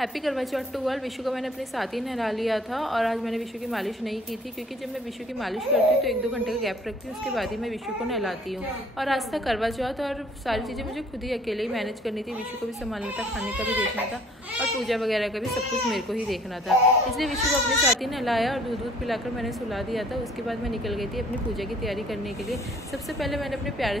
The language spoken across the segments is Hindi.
हैप्पी करवा चौथ टू ऑल। विशु को मैंने अपने साथ ही नहला लिया था और आज मैंने विशु की मालिश नहीं की थी क्योंकि जब मैं विशु की मालिश करती हूँ तो 1-2 घंटे का गैप रखती हूँ, उसके बाद ही मैं विशु को नहलाती हूँ। और आज था करवा चौथ और सारी चीज़ें मुझे खुद ही अकेले ही मैनेज करनी थी। विशु को भी संभालना था, खाने का भी देखना था और पूजा वगैरह का भी सब कुछ मेरे को ही देखना था, इसलिए विशु को अपने साथ ही नहलाया और दूध पिलाकर मैंने सुला दिया था। उसके बाद मैं निकल गई थी अपनी पूजा की तैयारी करने के लिए। सबसे पहले मैंने अपने प्यारे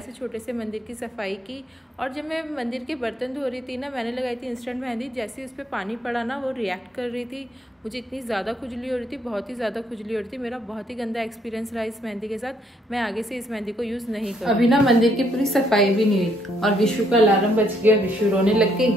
से छोटे से मंदिर की सफाई की और जब मैं मंदिर के बर्तन धो रही थी ना, मैंने लगाई थी इंस्टेंट मेहंदी। जैसे उस पर पानी पड़ा ना, वो रिएक्ट कर रही थी। मुझे इतनी ज़्यादा खुजली हो रही थी, बहुत ही ज़्यादा खुजली हो रही थी। मेरा बहुत ही गंदा एक्सपीरियंस रहा इस मेहंदी के साथ। मैं आगे से इस मेहंदी को यूज़ नहीं करूँगी। अभी ना मंदिर की पूरी सफाई भी नहीं हुई और विशु का अलार्म बज गया, विशु रोने लग गई।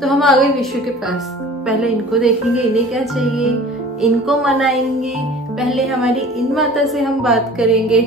तो हम आ गए विशु के पास। पहले इनको देखेंगे, इन्हें क्या चाहिए, इनको मनाएंगे। पहले हमारी इन माता से हम बात करेंगे।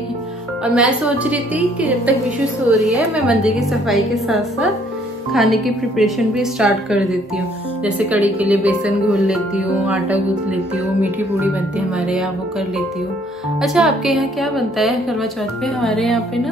और मैं सोच रही थी कि जब तक विशु सो रही है मैं मंदिर की सफाई के साथ साथ खाने की प्रिपरेशन भी स्टार्ट कर देती हूँ। जैसे कड़ी के लिए बेसन घोल लेती हूँ, आटा गूंथ लेती हूँ, मीठी पूड़ी बनती है हमारे यहाँ, वो कर लेती हूँ। अच्छा, आपके यहाँ क्या बनता है करवा चौथ पे? हमारे यहाँ पे ना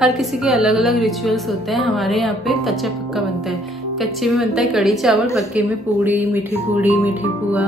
हर किसी के अलग अलग रिचुअल्स होते हैं। हमारे यहाँ पे कच्चा पक्का बनता है। कच्चे में बनता है कड़ी चावल, पक्के में पूड़ी, मीठी पुआ,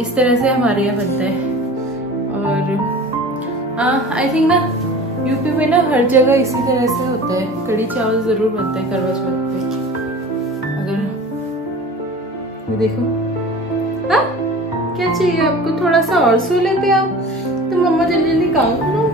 इस तरह से हमारे यहाँ बनता है। और आई थिंक ना यूपी में ना हर जगह इसी तरह से होता है। कड़ी चावल जरूर बनता है करवा चौथ पे। अगर ये देखो, हाँ क्या चाहिए आपको? थोड़ा सा और सो लेते आप तो मम्मा जल्दी जल्दी काम करो।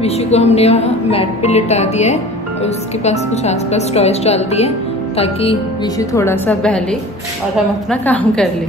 विशु को हमने यहाँ मैट पे लिटा दिया है और उसके पास कुछ आसपास टॉयज डाल दिए ताकि विशु थोड़ा सा बहले और हम अपना काम कर ले।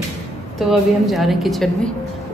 तो अभी हम जा रहे हैं किचन में,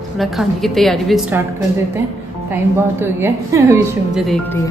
थोड़ा खाने की तैयारी भी स्टार्ट कर देते हैं। टाइम बहुत हो गया है। विशु मुझे देख रही है।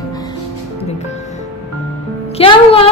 क्या हुआ,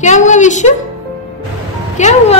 क्या हुआ विशु, क्या हुआ?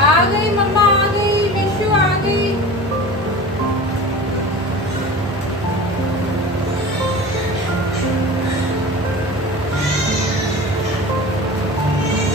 आ गई मम्मा, आ गई, विशु आ गई।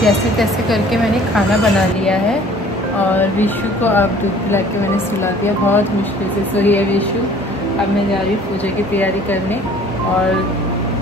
जैसे तैसे करके मैंने खाना बना लिया है और विशु को अब दूध पिला के मैंने सुला दिया। बहुत मुश्किल से सोई है विशु। अब मैं जा रही हूँ पूजा की तैयारी करने और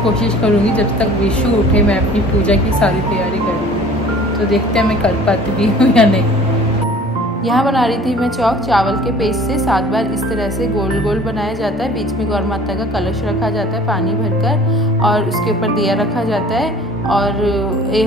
कोशिश करूँगी जब तक विशु उठे मैं अपनी पूजा की सारी तैयारी करूँ। तो देखते हैं मैं कर पाती भी हूँ या नहीं। यहाँ बना रही थी मैं चौक। चावल के पेस्ट से 7 बार इस तरह से गोल गोल बनाया जाता है। बीच में गौर माता का कलश रखा जाता है पानी भरकर और उसके ऊपर दिया रखा जाता है। और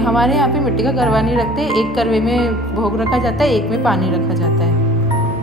हमारे यहाँ पे मिट्टी का करवा नहीं रखते, एक करवे में भोग रखा जाता है, एक में पानी रखा जाता है।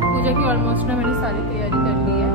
पूजा की ऑलमोस्ट ना मैंने सारी तैयारी कर ली है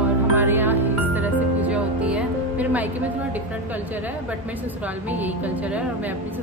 और हमारे यहाँ इस तरह से पूजा होती है। मेरे मायके में थोड़ा डिफरेंट कल्चर है बट मेरे ससुराल में यही कल्चर है और मैं अपनी जो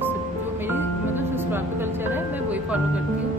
मेरी मतलब ससुराल का कल्चर है मैं वही फॉलो करती हूँ।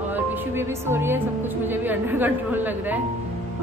और विशु भी सो रही है, सब कुछ मुझे भी अंडर कंट्रोल लग रहा है।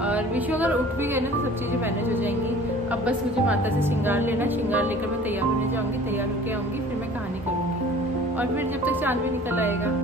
और विशु अगर उठ भी गए ना तो सब चीज़ें मैनेज हो जाएंगी। अब बस मुझे माता से श्रृंगार लेना, श्रृंगार लेकर मैं तैयार होने जाऊंगी, तैयार होके आऊंगी, फिर मैं कहानी करूंगी और फिर जब तक चांद भी निकल आएगा।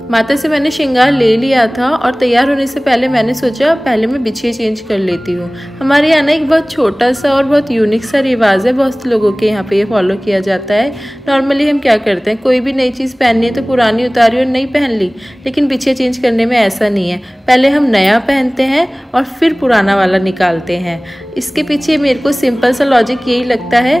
माता से मैंने श्रृंगार ले लिया था और तैयार होने से पहले मैंने सोचा पहले मैं बिछिया चेंज कर लेती हूँ। हमारे यहाँ ना एक बहुत छोटा सा और बहुत यूनिक सा रिवाज है, बहुत लोगों के यहाँ पे ये फॉलो किया जाता है। नॉर्मली हम क्या करते हैं, कोई भी नई चीज़ पहननी है तो पुरानी उतारी और नई पहन ली, लेकिन बिछिया चेंज करने में ऐसा नहीं है। पहले हम नया पहनते हैं और फिर पुराना वाला निकालते हैं। इसके पीछे मेरे को सिंपल सा लॉजिक यही लगता है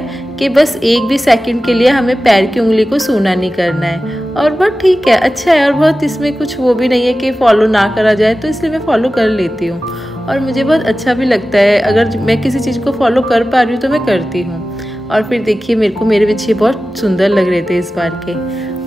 कि बस एक भी सेकंड के लिए हमें पैर की उंगली को सूना नहीं करना है और बहुत ठीक है, अच्छा है। और बहुत इसमें कुछ वो भी नहीं है कि फॉलो ना करा जाए, तो इसलिए मैं फॉलो कर लेती हूँ और मुझे बहुत अच्छा भी लगता है। अगर मैं किसी चीज़ को फॉलो कर पा रही हूँ तो मैं करती हूँ। और फिर देखिए मेरे को मेरे बिछिए बहुत सुंदर लग रहे थे इस बार के।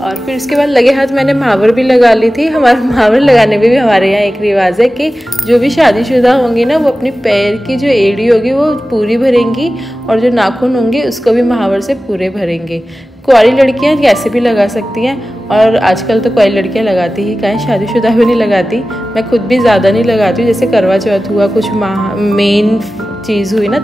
और फिर उसके बाद लगे हाथ मैंने महावर भी लगा ली थी। हमारे महावर लगाने में भी हमारे यहाँ एक रिवाज है कि जो भी शादीशुदा होंगी ना वो अपनी पैर की जो एड़ी होगी वो पूरी भरेंगी और जो नाखून होंगे उसको भी महावर से पूरे भरेंगे। कुंवारी लड़कियाँ कैसे भी लगा सकती हैं और आजकल तो कुंवारी लड़कियाँ लगाती ही कहीं, शादीशुदा भी नहीं लगाती। मैं खुद भी ज़्यादा नहीं लगाती हूँ, जैसे करवा चौथ हुआ, कुछ मेन चीज़ हुई ना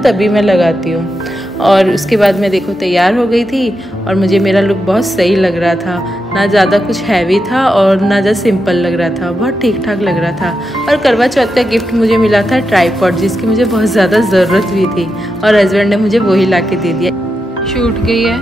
तभी मैं लगाती हूँ। और उसके बाद मैं देखो तैयार हो गई थी और मुझे मेरा लुक बहुत सही लग रहा था, ना ज़्यादा कुछ हैवी था और ना ज़्यादा सिंपल लग रहा था, बहुत ठीक ठाक लग रहा था। और करवा चौथ का गिफ्ट मुझे मिला था ट्राइपॉड, जिसकी मुझे बहुत ज़्यादा ज़रूरत भी थी और हस्बैंड ने मुझे वही ला के दे दिया। शूट गई है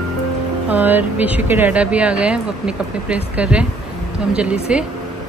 और विशु के डैडा भी आ गए हैं, वो अपने कपड़े प्रेस कर रहे हैं। तो हम जल्दी से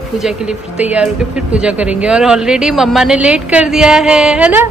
पूजा के लिए फिर तैयार होकर फिर पूजा करेंगे। और ऑलरेडी मम्मा ने लेट कर दिया है ना,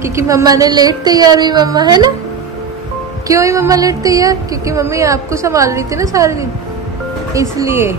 क्योंकि मम्मा ने लेट तैयार हुई मम्मा, है ना? क्यों हुई मम्मा लेट तैयार? क्योंकि मम्मी आपको संभाल रही थी ना सारे दिन, इसलिए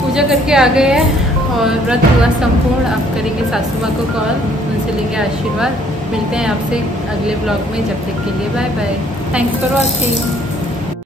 पूजा करके आ गए हैं और व्रत हुआ संपूर्ण। अब करेंगे सासू माँ को कॉल, उनसे लेंगे आशीर्वाद। मिलते हैं आपसे अगले ब्लॉग में, जब तक के लिए bye bye. Thanks for watching.